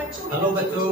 Hello बच्चों,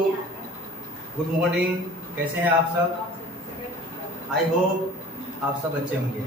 good morning. कैसे हैं आप सब? आई होप आप सब अच्छे होंगे।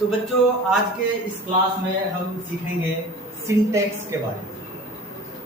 तो बच्चों, आज के इस क्लास में हम सीखेंगे सिंटैक्स के बारे में।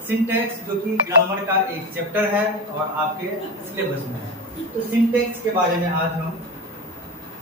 सिंटैक्स जो कि ग्रामर का एक चैप्टर है और आपके सिलेबस में है। तो सिंटैक्स के बारे में आज हम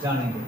जानेंगे।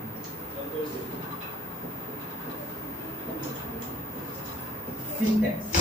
सिंटैक्स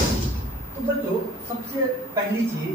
तो बच्चों, सबसे पहली चीज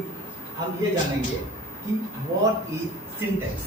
हम ये जानेंगे कि व्हाट इज सिंटैक्स।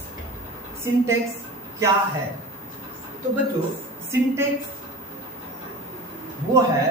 सिंटैक्स क्या है? तो बच्चों, सिंटैक्स वो है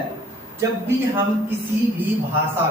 जब भी हम किसी भी भाषा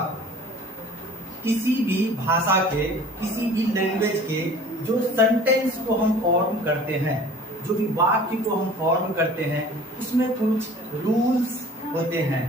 के किसी भी लैंग्वेज के जो सेंटेंस को हम फॉर्म करते हैं, जो भी वाक्य को हम फॉर्म करते हैं, उसमें कुछ रूल्स होते हैं।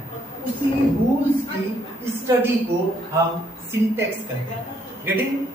उसी रूल्स की स्टडी को हम सिंटैक्स कहते हैं। गेटिंग?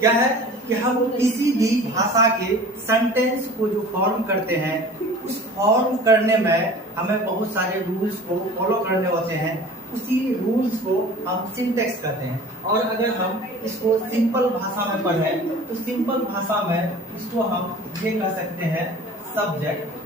क्या है कि हम किसी भी भाषा के सेंटेंस को जो फॉर्म करते हैं, उस फॉर्म करने में हमें बहुत सारे रूल्स को फॉलो करने होते हैं। उसी रूल्स को हम सिंटैक्स कहते हैं। और अगर हम इसको सिंपल भाषा में पढ़ें तो सिंपल भाषा में इसको हम ये कह सकते हैं सब्जेक्ट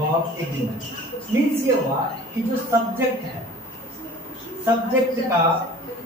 वर्ब एग्रीमेंट मीन्स ये हुआ कि जो सब्जेक्ट है, सब्जेक्ट का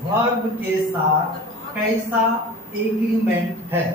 वर्ब के साथ कैसा एग्रीमेंट है,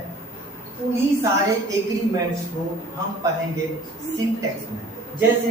उन्हीं सारे एग्रीमेंट्स को हम पढ़ेंगे सिंटैक्स में। जैसे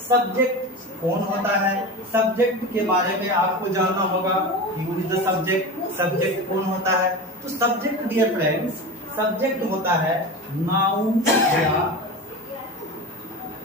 सब्जेक्ट कौन होता है, सब्जेक्ट के बारे में आपको जानना होगा। Use the subject. सब्जेक्ट कौन होता है? तो सब्जेक्ट डियर फ्रेंड्स, सब्जेक्ट होता है नाउन या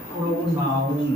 प्रोनाउन।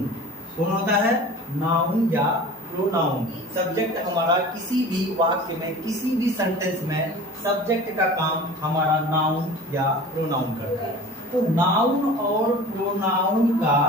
कौन होता है? नाउन या प्रोनाउन। सब्जेक्ट हमारा किसी भी वाक्य में, किसी भी सेंटेंस में सब्जेक्ट का काम हमारा नाउन या प्रोनाउन करता है। तो नाउन और प्रोनाउन का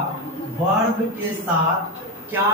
वर्ब के साथ क्या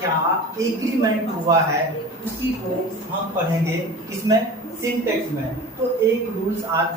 क्या एग्रीमेंट हुआ है, उसी को हम पढ़ेंगे इसमें सिंटैक्स में। तो एक रूल्स आज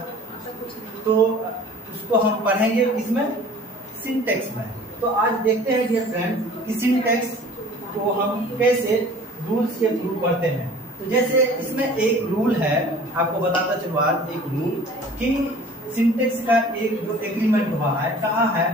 तो उसको हम पढ़ेंगे इसमें सिंटैक्स में। तो आज देखते हैं डियर फ्रेंड कि सिंटैक्स को हम कैसे रूल्स के थ्रू पढ़ते हैं। तो जैसे इसमें एक रूल है, आपको बताता चलो आज एक रूल कि सिंटैक्स का एक जो एग्रीमेंट हुआ है, कहाँ है?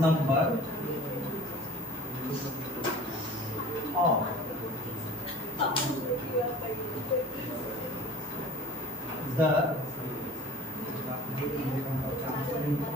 Number of the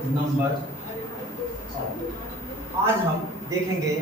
number of. आज हम देखेंगे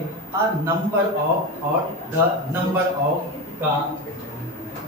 नंबर ऑफ और द नंबर ऑफ का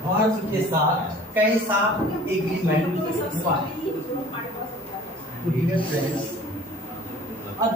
वर्ब के साथ कैसा एग्रीमेंट हुआ।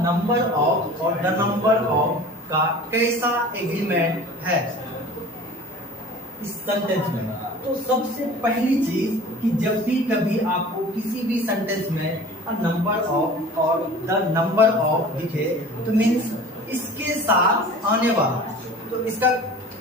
नंबर ऑफ और द नंबर ऑफ का कैसा एग्रीमेंट है इस सेंटेंस में। तो सबसे पहली चीज कि जब भी कभी आपको किसी भी सेंटेंस में नंबर ऑफ और द नंबर ऑफ दिखे, तो मीन्स इसके साथ आने वाला, तो इसका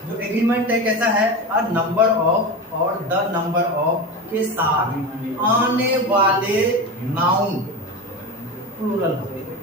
जो एग्रीमेंट है कैसा है? नंबर ऑफ और द नंबर ऑफ के साथ आने वाले नाउन प्लूरल होते हैं।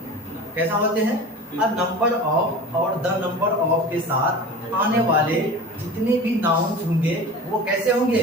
कैसा होते हैं? नंबर ऑफ और द नंबर ऑफ के साथ आने वाले जितने भी नाउन्स होंगे वो कैसे होंगे?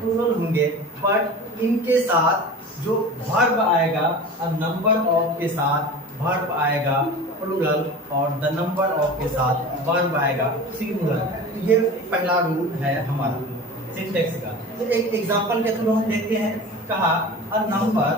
प्लूरल होंगे। बट इनके साथ जो वर्ब आएगा, नंबर ऑफ के साथ वर्ब आएगा प्लूरल और द नंबर ऑफ के साथ वर्ब आएगा सिंगुलर। ये पहला रूल है हमारा सिंटैक्स का। तो एक एग्जांपल के थ्रू हम देखते हैं। कहा नंबर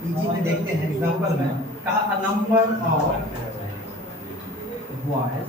इजी में देखते हैं एग्जांपल में। कहा number of boys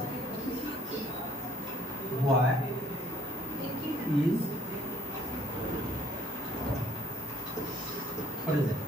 is present.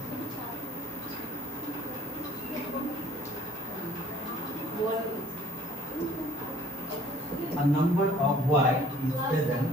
A number of y is present,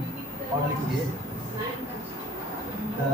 or लिखिए the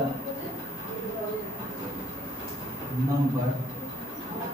number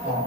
of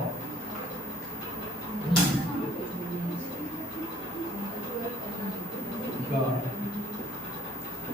God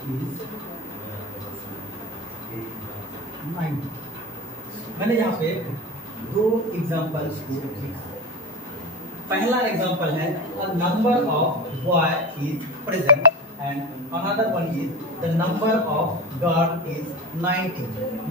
is 90। मैंने यहाँ पे दो एग्जांपल्स को लिखा। पहला एग्जांपल है a number of boy is present and another one is the number of girl is 90।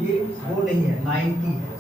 ये वो नहीं है, 90 है।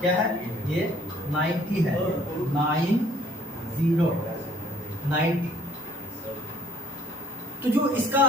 क्या है ये? 90 है, 90। तो जो इसका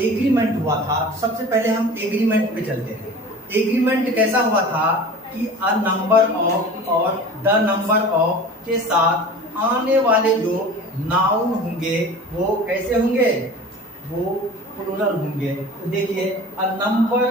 एग्रीमेंट हुआ था, सबसे पहले हम एग्रीमेंट पे चलते हैं। एग्रीमेंट कैसा हुआ था कि अ नंबर ऑफ और द नंबर ऑफ के साथ आने वाले जो नाउन होंगे वो कैसे होंगे? वो प्लूरल होंगे। तो देखिए अ नंबर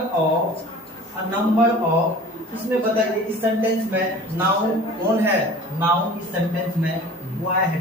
ऑफ, इसमें बताइए इस सेंटेंस में नाउन कौन है? नाउन इस सेंटेंस में बॉय है।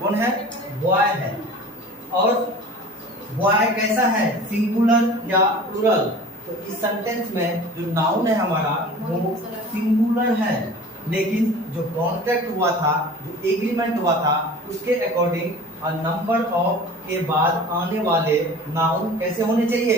कौन है? बॉय है। और बॉय कैसा है? सिंगुलर या प्लूरल? तो इस सेंटेंस में जो नाउन है हमारा वो सिंगुलर है, लेकिन जो कॉन्ट्रैक्ट हुआ था, जो एग्रीमेंट हुआ था, उसके अकॉर्डिंग नंबर ऑफ के बाद आने वाले नाउन कैसे होने चाहिए?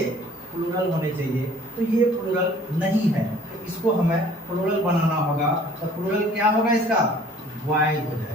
प्लूरल होने चाहिए। तो ये प्लूरल नहीं है, तो इसको हमें प्लूरल बनाना होगा। तो प्लूरल क्या होगा इसका? बॉयज हो जाएगा।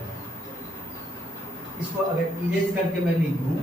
इसको अगर इरेज करके मैं लिख दूं,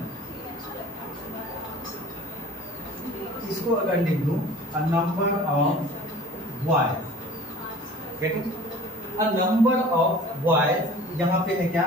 इसको अगर लिख दूं a number of boys, getting? A number of boys यहाँ पे है क्या?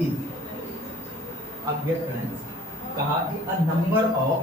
इज। अब ये फ्रेंड्स कहा कि अ नंबर ऑफ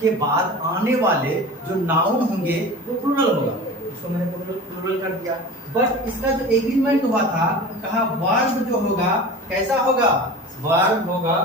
के बाद आने वाले जो नाउन होंगे वो प्लूरल होगा। इसको मैंने प्लूरल कर दिया। बट इसका जो एग्रीमेंट हुआ था, कहा वर्ब जो होगा कैसा होगा? वर्ब होगा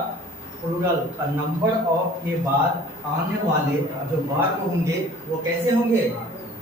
प्लूरल। अ नंबर ऑफ के बाद आने वाले जो वर्ब होंगे वो कैसे होंगे?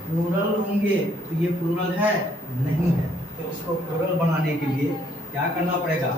प्लूरल होंगे। तो ये प्लूरल है? नहीं है। तो इसको प्लूरल बनाने के लिए क्या करना पड़ेगा?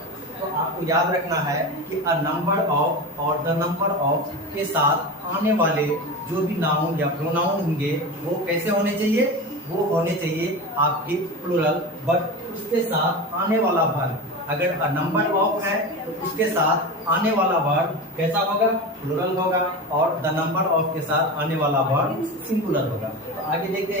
तो आपको याद रखना है कि अ नंबर ऑफ और द नंबर ऑफ के साथ आने वाले जो भी नाउन या प्रोनाउन होंगे वो कैसे होने चाहिए? वो होने चाहिए आपके प्लूरल। बट उसके साथ आने वाला वर्ब, अगर अ नंबर ऑफ है तो उसके साथ आने वाला वर्ब कैसा होगा? प्लूरल होगा। और द नंबर ऑफ के साथ आने वाला वर्ब सिंगुलर होगा। तो आगे देखते हैं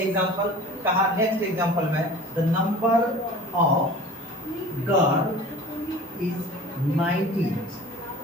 एग्जांपल। कहा नेक्स्ट एग्जांपल में the number of girl is 90।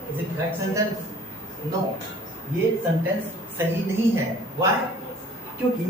Is it correct sentence? No, ये सेंटेंस सही नहीं है। Why? क्योंकि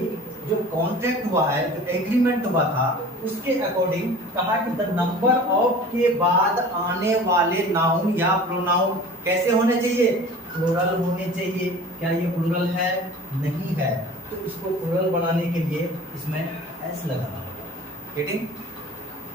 जो कॉन्ट्रैक्ट हुआ है, जो एग्रीमेंट हुआ था, उसके अकॉर्डिंग कहा कि द नंबर ऑफ के बाद आने वाले नाउन या प्रोनाउन कैसे होने चाहिए? प्लूरल होने चाहिए। क्या ये प्लूरल है? नहीं है। तो इसको प्लूरल बनाने के लिए इसमें एस लगाना होगा। गेटिंग?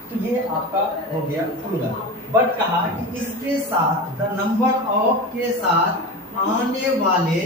तो ये आपका हो गया प्लूरल। बट कहा कि इसके साथ द नंबर ऑफ के साथ आने वाले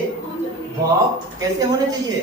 वर्ब कैसे होने चाहिए?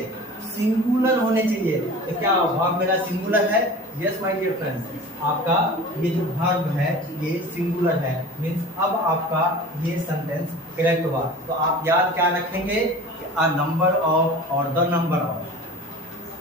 सिंगुलर होने चाहिए। तो क्या वर्ब मेरा सिंगुलर है? यस माय डियर फ्रेंड्स, आपका ये जो वर्ब है ये सिंगुलर है। मींस अब आपका ये सेंटेंस करेक्ट हुआ। तो आप याद क्या रखेंगे कि अ नंबर ऑफ और the number of,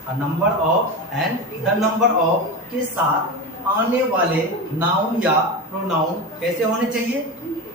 a number of and the number of के साथ आने वाले नाउन या प्रोनाउन कैसे होने चाहिए?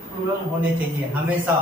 प्लूरल होने चाहिए हमेशा।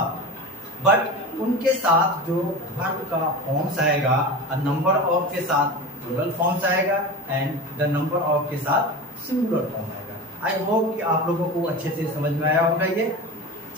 बट उनके साथ जो वर्ब का फॉर्म्स आएगा, अ नंबर ऑफ के साथ प्लूरल फॉर्म्स आएगा एंड द नंबर ऑफ के साथ सिंगुलर फॉर्म आएगा। आई होप कि आप लोगों को अच्छे से समझ में आया होगा ये।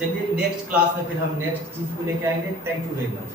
चलिए नेक्स्ट क्लास में फिर हम नेक्स्ट चीज को लेके आएंगे। Thank you very much.